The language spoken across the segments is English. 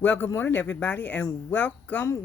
Well, good morning, everybody, and welcome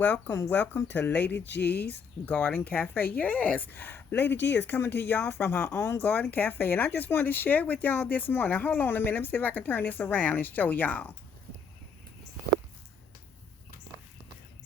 to Lady G's Garden Cafe. Yes, Lady G is coming to y'all from her own garden cafe, and I just wanted to share with y'all this morning. Hold on a minute, let me see if I can turn this around and show y'all.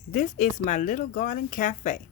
This is my little garden cafe.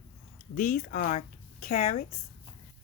These are carrots.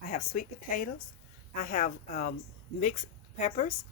I have sweet potatoes. I have mixed peppers.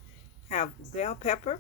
Have bell pepper,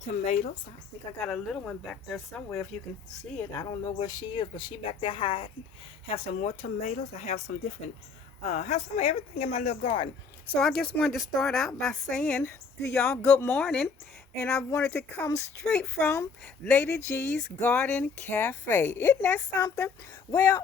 tomatoes. I think I got a little one back there somewhere if you can see it. I don't know where she is, but she back there hiding. Have some more tomatoes. I have some different, have some of everything in my little garden. So I just wanted to start out by saying to y'all good morning. And I wanted to come straight from Lady G's Garden Cafe. Isn't that something? Well,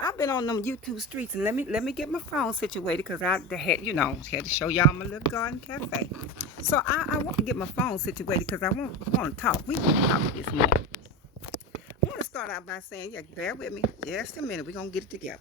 I've been on them YouTube streets, and let me get my phone situated because had to show y'all my little garden cafe. So I want to get my phone situated because I want to talk. We want to talk this morning. I want to start out by saying, yeah, bear with me just a minute. We're gonna get it together.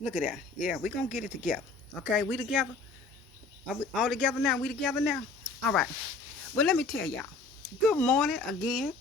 Look at that. Yeah, we're gonna get it together. Okay, we together. Are we all together now? We together now? All right. Well, let me tell y'all. Good morning again,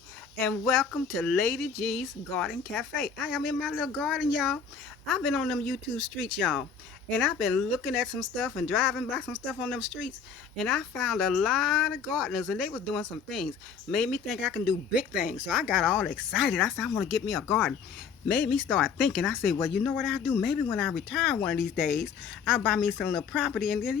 and welcome to Lady G's Garden Cafe. I am in my little garden, y'all. I've been on them YouTube streets, y'all, and I've been looking at some stuff and driving by some stuff on them streets, and I found a lot of gardeners, and they was doing some things. Made me think I can do big things, so I got all excited. I said, I want to get me a garden. Made me start thinking. I said, well, you know what I'll do? Maybe when I retire one of these days, I'll buy me some little property and then,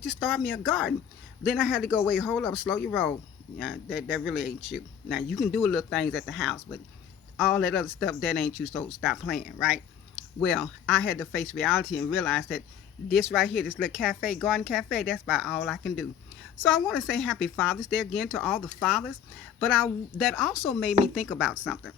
just start me a garden. Then I had to go, wait, hold up, slow your roll. Yeah, that really ain't you. Now you can do little things at the house, but all that other stuff that ain't you. So stop playing, right? Well, I had to face reality and realize that this right here, this little cafe, garden cafe, that's about all I can do. So I want to say Happy Father's Day again to all the fathers, but that also made me think about something.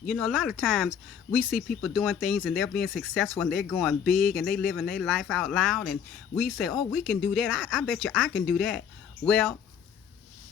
A lot of times we see people doing things and they're being successful and they're going big and they living their life out loud, and we say, oh, we can do that. I bet you I can do that. Well,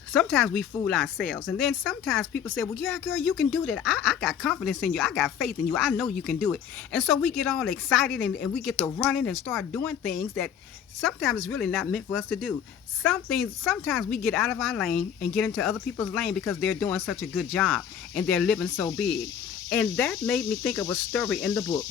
sometimes we fool ourselves, and then sometimes people say, well, yeah, girl, you can do that. I got confidence in you, I got faith in you, I know you can do it. And so we get all excited, and we get to running and start doing things that sometimes is really not meant for us to do. Sometimes we get out of our lane and get into other people's lane because they're doing such a good job and they're living so big. And that made me think of a story in the book,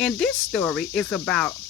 and this story is about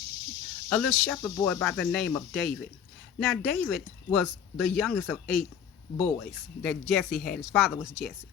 a little shepherd boy by the name of David. Now, David was the youngest of 8 boys that Jesse had. His father was Jesse.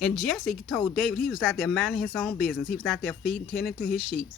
And Jesse told David he was out there minding his own business. He was out there feeding, tending to his sheep.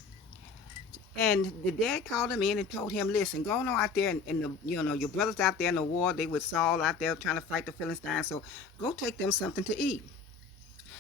And the dad called him in and told him, listen, go on out there, and your brothers out there in the war, they with Saul out there trying to fight the Philistines. So go take them something to eat.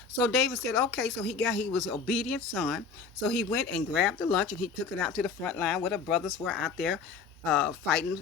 So David said, okay. So he was an obedient son. So he went and grabbed the lunch and he took it out to the front line where the brothers were out there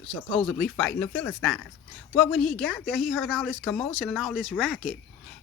supposedly fighting the Philistines. Well, when he got there, he heard all this commotion and all this racket.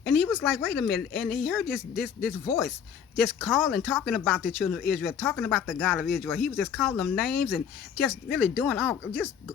And he was like, wait a minute. And he heard this voice just calling, talking about the children of Israel, talking about the God of Israel. He was just calling them names and just really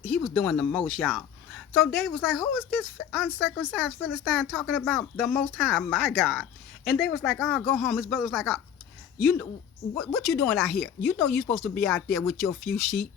he was doing the most, y'all. So David was like, who is this uncircumcised Philistine talking about the Most High, my God? And they was like, oh, go home. His brother was like, oh, what you doing out here? You know you're supposed to be out there with your few sheep.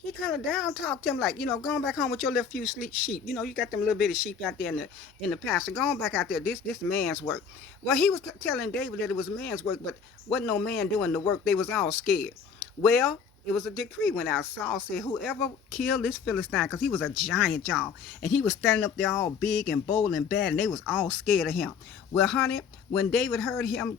He kind of down talked to him like, going back home with your little few sheep. You got them little bitty sheep out there in the pasture. Go on back out there. This man's work. Well, he was telling David that it was man's work, but wasn't no man doing the work. They was all scared. Well, it was a decree went out. Saul said, whoever killed this Philistine, because he was a giant, y'all, and he was standing up there all big and bold and bad, and they was all scared of him. Well, honey, when David heard him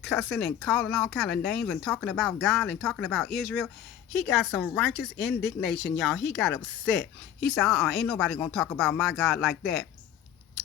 cussing and calling all kind of names and talking about God and talking about Israel, he got some righteous indignation, y'all. He got upset. He said, ain't nobody gonna talk about my God like that.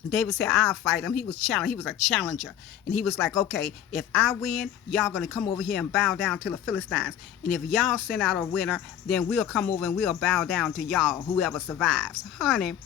David said, I'll fight him. He was challenged. He was a challenger. And he was like, okay, if I win, y'all going to come over here and bow down to the Philistines. And if y'all send out a winner, then we'll come over and we'll bow down to y'all, whoever survives. Honey,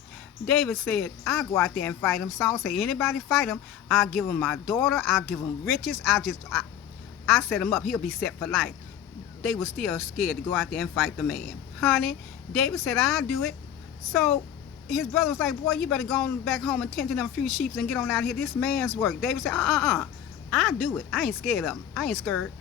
David said, I'll go out there and fight him. Saul said, anybody fight him, I'll give him my daughter. I'll give him riches. I set him up. He'll be set for life. They were still scared to go out there and fight the man. Honey, David said, I'll do it. So his brother was like, boy, you better go on back home and tend to them few sheep and get on out here. This man's work. David said, I'll do it. I ain't scared of him. I ain't scared.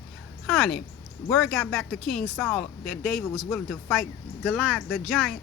Honey, word got back to King Saul that David was willing to fight Goliath, the giant.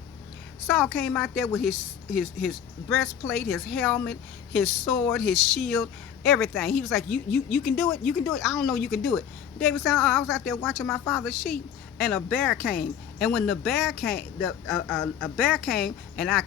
Saul came out there with his breastplate, his helmet, his sword, his shield. everything. He was like, you can do it. You can do it. I don't know. You can do it. David said, I was out there watching my father's sheep, and a bear came. And when the bear came, a bear came, and I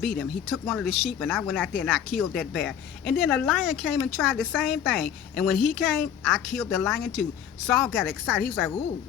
beat him. He took one of the sheep, and I went out there and I killed that bear. And then a lion came and tried the same thing. And when he came, I killed the lion too. Saul got excited. He was like, ooh,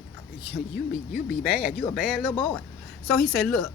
you be bad. You a bad little boy. So he said, look,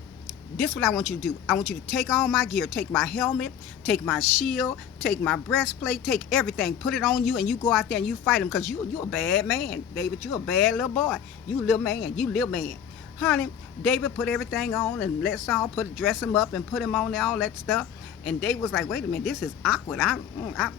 this is what I want you to do. I want you to take all my gear, take my helmet, take my shield, take my breastplate, take everything, put it on you, and you go out there and you fight him, because you a bad man, David. You a bad little boy. You little man. You little man. Honey, David put everything on and let Saul dress him up and put him on there, all that stuff. And David was like, wait a minute, this is awkward.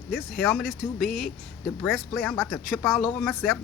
This helmet is too big. The breastplate, I'm about to trip all over myself.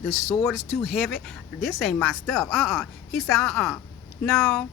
The sword is too heavy. This ain't my stuff. He said, no.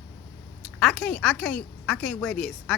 I can't wear this. I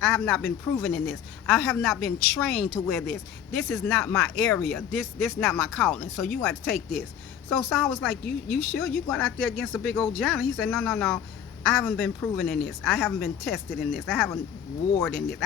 have not been proven in this. I have not been trained to wear this. This is not my area. This not my calling. So you have to take this. So Saul was like, you sure you going out there against a big old giant? He said, no. I haven't been proven in this. I haven't been tested in this. I haven't warred in this.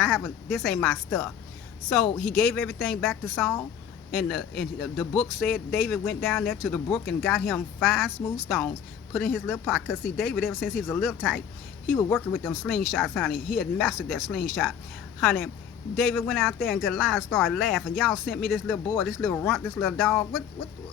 This ain't my stuff. So he gave everything back to Saul. And the book said David went down there to the brook and got him 5 smooth stones, put in his little pocket. Because see, David, ever since he was a little tyke, he was working with them slingshots, honey. He had mastered that slingshot. Honey, David went out there and Goliath started laughing. Y'all sent me this little boy, this little runt, this little dog.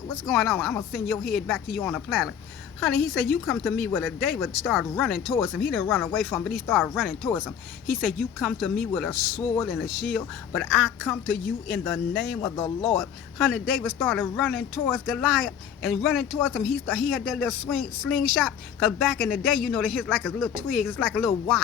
What's going on? I'm going to send your head back to you on a platter. Honey, he said, you come to me with a... David started running towards him. He didn't run away from him, but he started running towards him. He said, you come to me with a sword and a shield, but I come to you in the name of the Lord. Honey, David started running towards Goliath and running towards him. He had that little slingshot, because back in the day, you know, they hit like a little twig. It's like a little wire,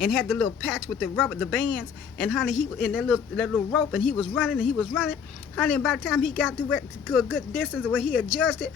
and had the little patch with the rubber, the bands. And honey, he was in that little rope, and he was running, Honey, and by the time he got to a good distance where he adjusted,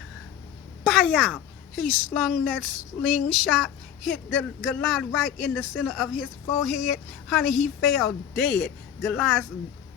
bam! He slung that slingshot, hit the Goliath right in the center of his forehead. Honey, he fell dead. Goliath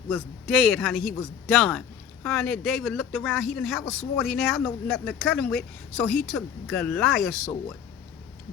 was dead, honey. He was done. Honey, David looked around. He didn't have a sword. He didn't have nothing to cut him with. So he took Goliath's sword,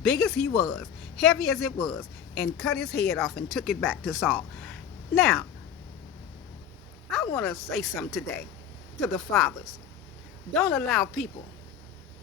big as he was, heavy as it was, and cut his head off and took it back to Saul. Now, I want to say something today to the fathers. Don't allow people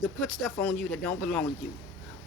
to put stuff on you that don't belong to you.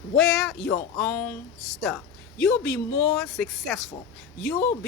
Wear your own stuff. You'll be more successful. You'll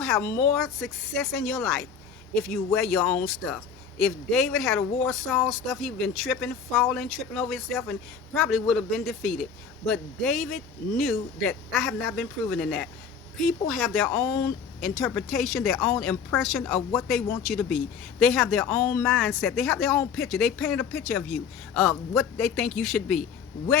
have more success in your life if you wear your own stuff. If David had a war Saul stuff, he'd been tripping over himself, and probably would have been defeated. But David knew that I have not been proven in that. People have their own interpretation, their own impression of what they want you to be. They have their own mindset. They have their own picture. They painted a picture of you, of what they think you should be. Wear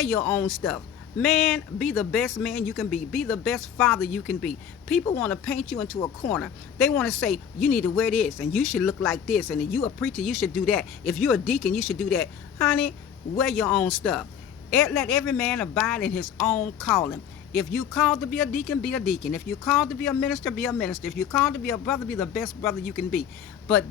your own stuff. Man, be the best man you can be. Be the best father you can be. People want to paint you into a corner. They want to say, you need to wear this, and you should look like this, and if you're a preacher, you should do that. If you're a deacon, you should do that. Honey, wear your own stuff. Let every man abide in his own calling. If you called to be a deacon, be a deacon. If you called to be a minister, be a minister. If you called to be a brother, be the best brother you can be. But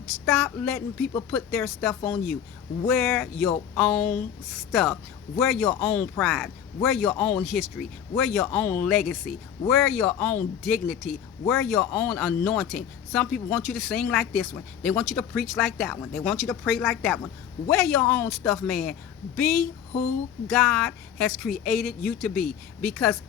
stop letting people put their stuff on you. Wear your own stuff. Wear your own pride. Wear your own history. Wear your own legacy. Wear your own dignity. Wear your own anointing. Some people want you to sing like this one. They want you to preach like that one. They want you to pray like that one. Wear your own stuff, man. Be who God has created you to be. Because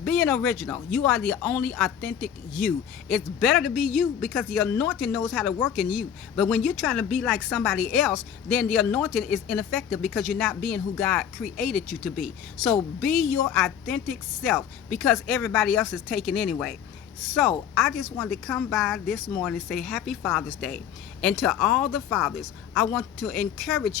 being original, you are the only authentic you. It's better to be you, because the anointing knows how to work in you. But when you're trying to be like somebody else, then the anointing is ineffective, because you're not being who God created you to be. So be your authentic self, because everybody else is taken anyway. So I just wanted to come by this morning and say Happy Father's Day. And to all the fathers, I want to encourage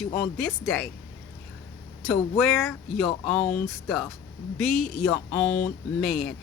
you on this day to wear your own stuff. Be your own man.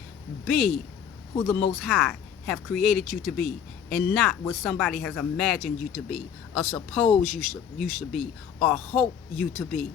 Be who the Most High have created you to be, and not what somebody has imagined you to be, or suppose you should be, or hope you to be.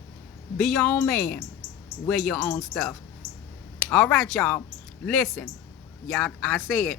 Be your own man. Wear your own stuff. All right, y'all. Listen, y'all, I said,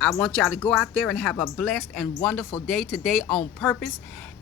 I want y'all to go out there and have a blessed and wonderful day today on purpose.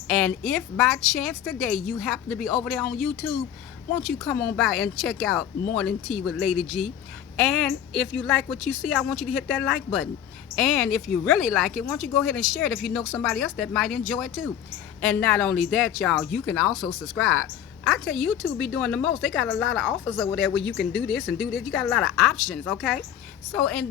And if by chance today you happen to be over there on YouTube, won't you come on by and check out Morning Tea with Lady G? And if you like what you see, I want you to hit that like button. And if you really like it, why don't you go ahead and share it if you know somebody else that might enjoy it too. And not only that, y'all, you can also subscribe. I tell you, YouTube be doing the most. They got a lot of offers over there where you can do this and do this. You got a lot of options, okay? So, and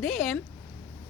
then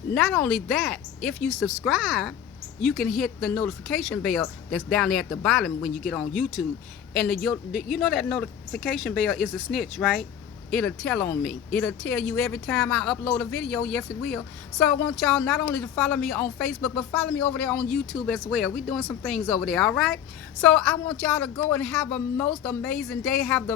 not only that, if you subscribe, you can hit the notification bell that's down there at the bottom when you get on YouTube. And you know that notification bell is a snitch, right? It'll tell on me. It'll tell you every time I upload a video. Yes, it will. So I want y'all not only to follow me on Facebook, but follow me over there on YouTube as well. We're doing some things over there, all right? So I want y'all to go and have a most amazing day. Have the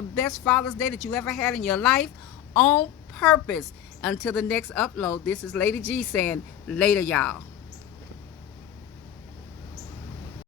best Father's Day that you ever had in your life on purpose. Until the next upload, this is Lady G saying, later, y'all.